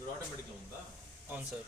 ಇದು ಆಟೋಮೆಟಿಕ್ ఉందా? అవును సార్.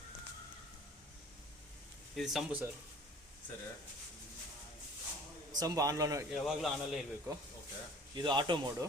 ಇದು ಸಂಬು ಸರ್. ಸರಿ. ಸಂಬು ಆನ್ಲೈನ್ ಯಾವಾಗಲೂ ಆನಲ್ಲೇ ಇರಬೇಕು. ಓಕೆ. ಇದು ಆಟೋ ಮೋಡು.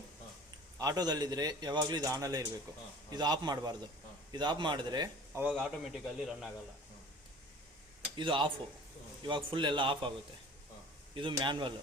ಆಟೋದಲ್ಲಿದ್ದರೆ ಯಾವಾಗಲೂ ಇದು ಆನಲ್ಲೇ ಇರಬೇಕು. ಇದು ಆಫ್ ಮಾಡಬಾರ್ದು. ಇದು ಆಫ್ ಮಾಡಿದ್ರೆ ಅವಾಗ ಆಟೋಮೆಟಿಕಲ್ಲಿ ರನ್ ಆಗಲ್ಲ. ಇದು ಆಫು. ಇವಾಗ ಫುಲ್ ಎಲ್ಲ ಆಫ್ ಆಗುತ್ತೆ. ಇದು ಮ್ಯಾನ್ವಲ್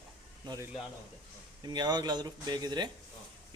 ನೋಡಿ, ಇಲ್ಲಿ ಆನ್ ಆಗುತ್ತೆ. ನಿಮ್ಗೆ ಯಾವಾಗಲಾದರೂ ಬೇಕಿದ್ರೆ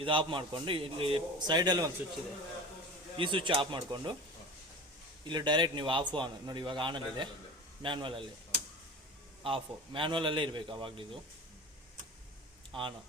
ಇದು ಆಫ್ ಮಾಡಿಕೊಂಡು ಇಲ್ಲಿ ಸೈಡಲ್ಲಿ ಒಂದು ಸ್ವಿಚ್ ಇದೆ, ಈ ಸ್ವಿಚ್ ಆಫ್ ಮಾಡಿಕೊಂಡು ಇಲ್ಲಿ ಡೈರೆಕ್ಟ್ ನೀವು ಆಫು ಆನ್ ನೋಡಿ. ಇವಾಗ ಆನಲ್ಲಿದೆ, ಮ್ಯಾನ್ವಲಲ್ಲಿ ಆಫು, ಮ್ಯಾನ್ವಲಲ್ಲೇ ಇರಬೇಕು ಅವಾಗಲಿದು ಆನು.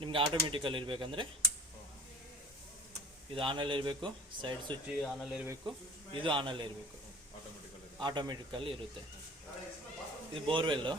ನಿಮ್ಗೆ ಆಟೋಮೆಟಿಕಲ್ಲಿ ಇರಬೇಕಂದ್ರೆ ಇದು ಆನಲ್ಲೇ ಇರಬೇಕು, ಸೈಡ್ ಸ್ವಿಚ್ ಆನಲ್ಲೇ ಇರಬೇಕು, ಇದು ಆನಲ್ಲೇ ಇರಬೇಕು, ಆಟೋಮೆಟಿಕಲ್ಲಿ ಇರುತ್ತೆ. ಇದು ಬೋರ್ವೆಲ್ಲು,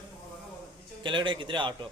ಕೆಳಗಡೆ ಹಾಕಿದ್ರೆ ಆಟೋ,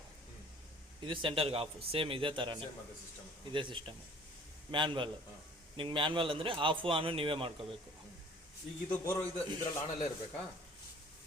ಇದು ಸೆಂಟರ್ಗೆ ಆಫ್. ಸೇಮ್ ಇದೇ ಥರನೇ, ಇದೇ ಸಿಸ್ಟಮ್. ಮ್ಯಾನ್ವಲ್, ನಿಮ್ಗೆ ಮ್ಯಾನ್ವಲ್ ಅಂದರೆ ಆಫು ಆನು ನೀವೇ ಮಾಡ್ಕೋಬೇಕು. ಈಗ ಇದು ಬೋರ್ ಇದರಲ್ಲಿ ಆನಲ್ಲೇ ಇರಬೇಕಾ?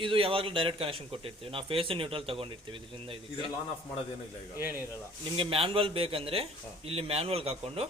ಇದು ಯಾವಾಗಲೂ ಡೈರೆಕ್ಟ್ ಕನೆಕ್ಷನ್ ಕೊಟ್ಟಿರ್ತೀವಿ ನಾವು, ಫೇಸ್ ನ್ಯೂಟ್ರಲ್ ತಗೊಂಡಿರ್ತೀವಿ. ಇದರಿಂದ ಇದರಲ್ಲಿ ಆನ್ ಆಫ್ ಮಾಡೋದೇನಿಲ್ಲ, ಈಗ ಏನಿರಲ್ಲ. ನಿಮಗೆ ಮ್ಯಾನ್ವಲ್ ಬೇಕಂದ್ರೆ ಇಲ್ಲಿ ಮ್ಯಾನ್ವಲ್ಗೆ ಹಾಕೊಂಡು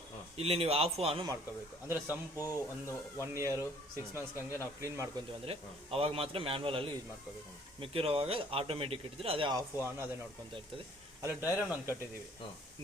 ಇಲ್ಲಿ ನೀವು ಆಫು ಆನು ಮಾಡ್ಕೋಬೇಕು. ಅಂದರೆ ಸಂಪು ಒಂದು 1 ಇಯರ್ 6 ಮಂತ್ಸ್ ಹಂಗೆ ನಾವು ಕ್ಲೀನ್ ಮಾಡ್ಕೊತೀವಿ ಅಂದರೆ ಅವಾಗ ಮಾತ್ರ ಮ್ಯಾನ್ವಲ್ ಅಲ್ಲಿ ಯೂಸ್ ಮಾಡ್ಕೋಬೇಕು. ಮಿಕ್ಕಿರೋವಾಗ ಆಟೋಮೆಟಿಕ್ ಇಟ್ಟಿದ್ರೆ ಅದೇ ಆಫು ಆನು ಅದೇ ನೋಡ್ಕೊತಾ ಇರ್ತದೆ. ಅಲ್ಲಿ ಡ್ರೈ ರನ್ ಒಂದು ಕಟ್ಟಿದ್ದೀವಿ,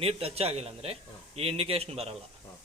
ನೀರು ಟಚ್ ಆಗಿಲ್ಲ ಅಂದರೆ ಈ ಇಂಡಿಕೇಶನ್ ಬರಲ್ಲ.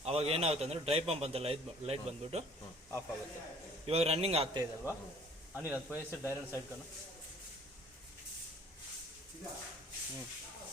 ಅವಾಗ ಏನಾಗುತ್ತೆ ಅಂದರೆ ಡ್ರೈ ಪಂಪ್ ಅಂತ ಲೈಟ್ ಬಂದ್ಬಿಟ್ಟು ಆಫ್ ಆಗುತ್ತೆ. ಇವಾಗ ರನ್ನಿಂಗ್ ಆಗ್ತಾ ಇದೆ ಅಲ್ವಾ, ಅನಿಲ್ ಅದು ಪೈಸೆ ಡೈರೆಕ್ಟ್ ಸೈಡ್ ಕಣ.